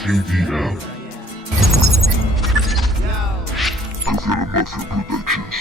KDM. Confirm Mafia Productions.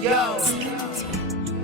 Yo,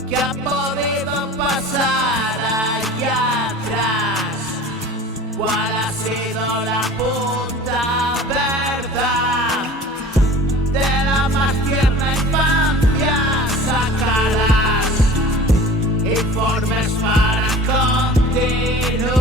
¿qué ha podido pasar allá atrás? ¿Cuál ha sido la puta verdad? De la más tierna infancia sacarás informes para continuar.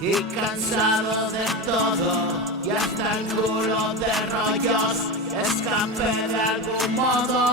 Y cansado de todo y hasta el culo de rollos, escapé de algún modo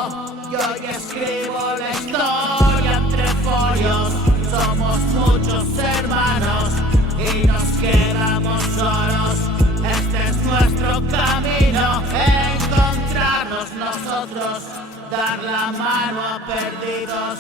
y hoy escribo la historia entre folios. Somos muchos hermanos y nos quedamos solos. Este es nuestro camino, encontrarnos nosotros, dar la mano a perdidos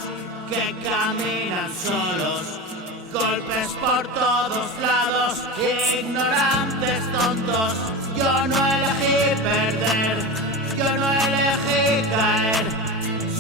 que caminan solos. Golpes por todos lados, ignorantes tontos. Yo no elegí perder, yo no elegí caer.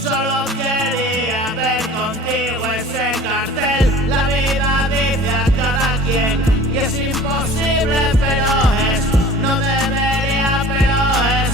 Solo quería ver contigo ese cartel. La vida dice a cada quien y es imposible, pero es. No debería, pero es.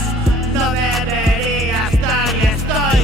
No debería estar y estoy.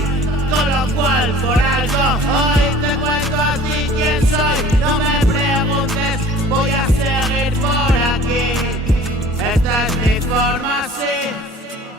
Con lo cual, por algo, hoy te cuento a ti quién soy. No me preguntes, voy a seguir por aquí. Esta es mi forma, sí.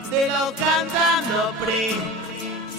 Dilo cantando PRI.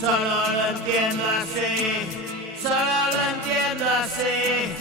Solo lo entiendo así, solo lo entiendo así,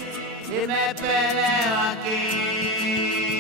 y me peleo aquí.